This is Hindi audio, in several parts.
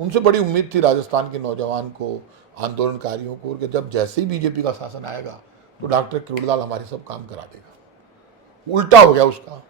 उनसे बड़ी उम्मीद थी राजस्थान के नौजवान को, आंदोलनकारियों को, कि जब जैसे ही बीजेपी का शासन आएगा तो डॉक्टर किरोड़ीलाल हमारे सब काम करा देगा। उल्टा हो गया उसका।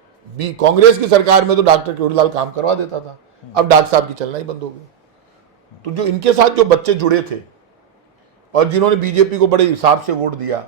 कांग्रेस की सरकार में तो डॉक्टर किरोड़ीलाल काम करवा देता था, अब डॉक्टर साहब की चलना ही बंद हो गई। तो जो इनके साथ जो बच्चे जुड़े थे और जिन्होंने बीजेपी को बड़े हिसाब से वोट दिया,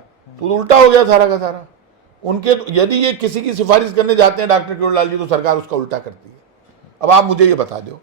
तो उल्टा हो गया सारा का सारा। उनके यदि ये किसी की सिफारिश करने जाते हैं डॉक्टर किरोड़ीलाल जी, तो सरकार उसका उल्टा करती है। अब आप मुझे ये बता दो,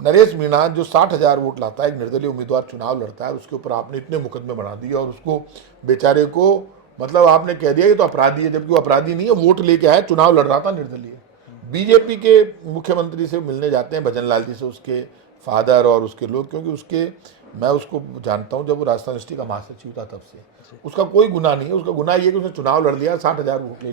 नरेश मीणा जो 60,000 वोट लाता है, एक निर्दलीय उम्मीदवार चुनाव लड़ता है, उसके ऊपर आपने इतने मुकदमे बना दिए और उसको बेचारे को मतलब आपने कह दिया ये तो अपराधी है, जबकि वो अपराधी नहीं है, वोट लेके आया, चुनाव लड़ रहा था निर्दलीय। बीजेपी के मुख्यमंत्री से मिलने जाते हैं भजन लाल जी से, उसके फादर और उसके लोग, क्योंकि उसके मैं उसको जानता हूं, जब वो राजस्थान यूनिवर्सिटी का महासचिव था तब से। उसका कोई गुनाह नहीं है, उसका गुनाह ये कि उसने चुनाव लड़ लिया, 60,000 वोट ले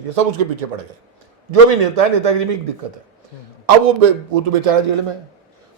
लिए, सब उसके पीछे पड़ गए। जो भी नेता है, नेतागिरी में एक दिक्कत है। अब वो तो बेचारा जेल में है।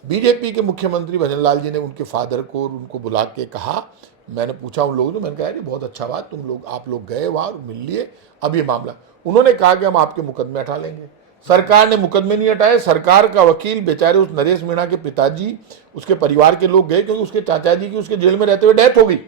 बीजेपी के मुख्यमंत्री भजन लाल जी ने उनके फादर को और उनको बुला के कहा, मैंने पूछा उन लोगों से, मैंने कहा ये बहुत अच्छा बात, आप लोग गए वहाँ मिल लिए, अब ये मामला, उन्होंने कहा कि हम आपके मुकदमे हटा लेंगे। सरकार ने मुकदमे नहीं हटाए। सरकार का वकील बेचारे उस नरेश मीणा के पिताजी, उसके परिवार के लोग गए, क्योंकि उसके चाचा जी की उसके जेल में रहते हुए डेथ हो गई।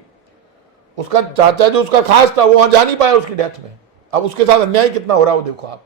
उसका चाचा जो उसका खास था वो वहां जा नहीं पाया उसकी डेथ में। अब उसके साथ अन्याय कितना हो रहा है वो देखो आप।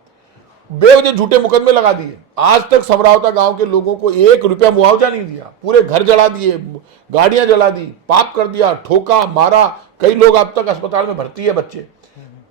बेवजह झूठे मुकदमे लगा दिए। आज तक समरावता गांव के लोगों को 1 रुपया मुआवजा नहीं दिया, पूरे घर जला दिए, गाड़ियां जला दी, पाप कर दिया, ठोका मारा। कई लोग अब तक अस्पताल में भर्ती है बच्चे।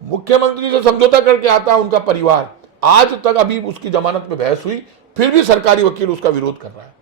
मुख्यमंत्री से समझौता करके आता उनका परिवार, आज तक अभी उसकी जमानत में बहस हुई, फिर भी सरकारी वकील उसका विरोध कर रहा है।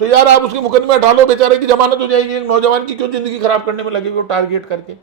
तो यार आप उसके मुकदमे हटा लो, बेचारे की जमानत हो जाएगी। एक नौजवान की क्यों जिंदगी खराब करने में लगे हुए टारगेट करके।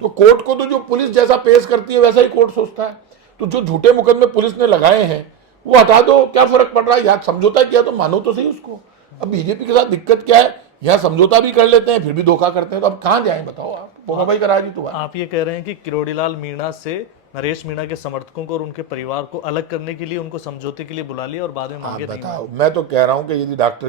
तो कोर्ट को तो जो पुलिस जैसा पेश करती है वैसा ही कोर्ट सोचता है। तो जो झूठे मुकदमे पुलिस ने लगाए हैं वो हटा दो, क्या फर्क पड़ रहा है। यार समझौता किया तो मानो तो सही उसको। अब बीजेपी के साथ दिक्कत क्या है, यहाँ समझौता भी कर लेते हैं फिर भी धोखा करते हैं, तो अब कहाँ जाएं बताओ आप। पोगा भाई करा जी तो आप ये कह रहे हैं कि किरोड़ीलाल मीणा से नरेश मीणा के समर्थकों को और उनके परिवार को अलग करने के लिए उनको समझौते के लिए बुला लिया और बाद में मांगे नहीं। बताओ, मैं तो कह रहा हूँ कि यदि डॉक्टर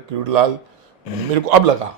किरोड़ीलाल, मेरे को अब लगा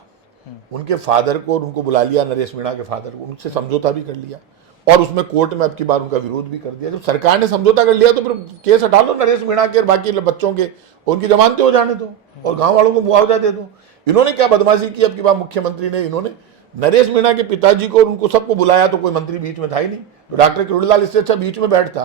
उनके फादर को और उनको बुला लिया, नरेश मीणा के फादर को, उनसे समझौता भी कर लिया और उसमें कोर्ट में अब की बार उनका विरोध भी कर दिया। जब सरकार ने समझौता कर लिया तो फिर केस हटा लो नरेश मीणा के और बाकी बच्चों के, उनकी जमानतें हो जाने दो और गांव वालों को मुआवजा दे दो। इन्होंने क्या बदमाशी की अब की बार मुख्यमंत्री ने, इन्होंने नरेश मीणा के पिताजी को और उनको सबको बुलाया तो कोई मंत्री बीच में था ही नहीं। तो डॉक्टर किरोड़ीलाल इससे अच्छा बीच में बैठता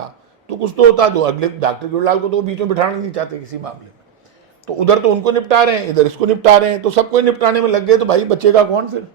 तो कुछ तो होता। तो अगले डॉक्टर किरोड़ीलाल को तो बीच में बिठाना नहीं चाहते किसी मामले में। तो उधर तो उनको निपटा रहे हैं, इधर इसको निपटा रहे हैं, तो सबको निपटाने में लग गए, तो भाई बचेगा कौन फिर।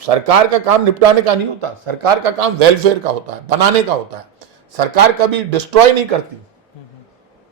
सरकार का काम निपटाने का नहीं होता, सरकार का काम वेलफेयर का होता है, बनाने का होता है। सरकार कभी डिस्ट्रॉय नहीं करती,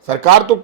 सरकार तो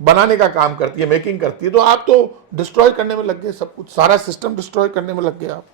बनाने का काम करती है, मेकिंग करती है। तो आप तो डिस्ट्रॉय करने में लग गए, सब कुछ सारा सिस्टम डिस्ट्रॉय करने में लग गए आप।